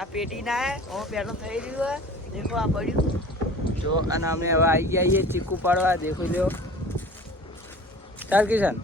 આ પેટી ના હે ઓ પેલો થઈ રહ્યું હે દેખો આ પડ્યું જો અને અમે હવે આવી ગયા છીએ ચીકુ પાડવા દેખો લ્યો ચાલ કિશન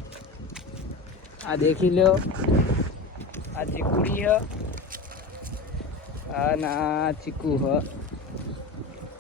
આ દેખી લ્યો આ ચીકુડી હ અને આ ચીકુ હ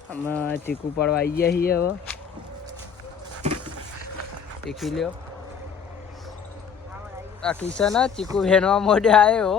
અમે ચીકુ પાડવા આવી ગયા છીએ હવે દેખી લ્યો આ કિશન ચીકુ ભેનવા મોઢે આવ્યો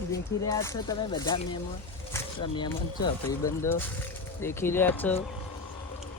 દેખી રહ્યા છો તમે બધા મહેમાન છો ભાઈબંધો દેખી રહ્યા છો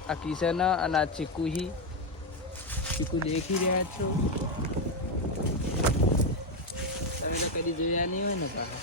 આ કિશન અને આ ચીકુ દેખી રહ્યા છો તમે તો કદી જોયા નહીં હોય ને પાછા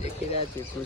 દેખી રહ્યા ચીકુ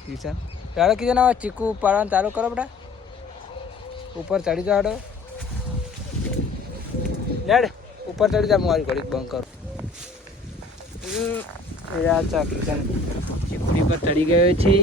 કિશન ચાલો કિશન હવે ચીકુ પાડવાનું ચાલુ કરો બેટા ઉપર ચડી જાઓ લેડ ઉપર ચડી જા મારી ઘડી બંધ કરું કિશન ચીકુડી પર ચડી ગયો છે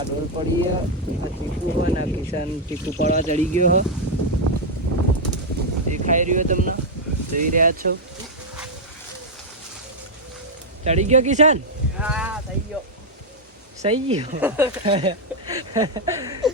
ડોલ પડી ચીકુ હોય ને કિશન ચીકુ પાડવા ચડી ગયો હો દેખાઈ રહ્યો તમને જોઈ રહ્યા છો ચડી ગયો કિશન હા થઈ ગયો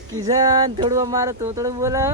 કિશન થોડું અમારે તોતડું બોલો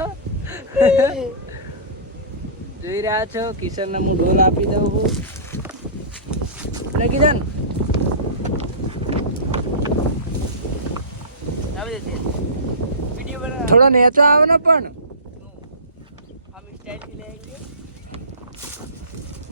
જોઈ રહ્યા છો કિશન ને હું ઢોલ આપી દઉં છું કિશન થોડો નેચો આવે ને પણ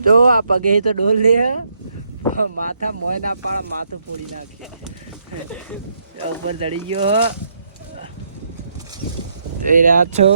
જો આ પગે તો ઢોલ લે માથા મોય ના પાડ માથું ફોડી નાખે ઉપર ચડી ગયો જોઈ રહ્યા છો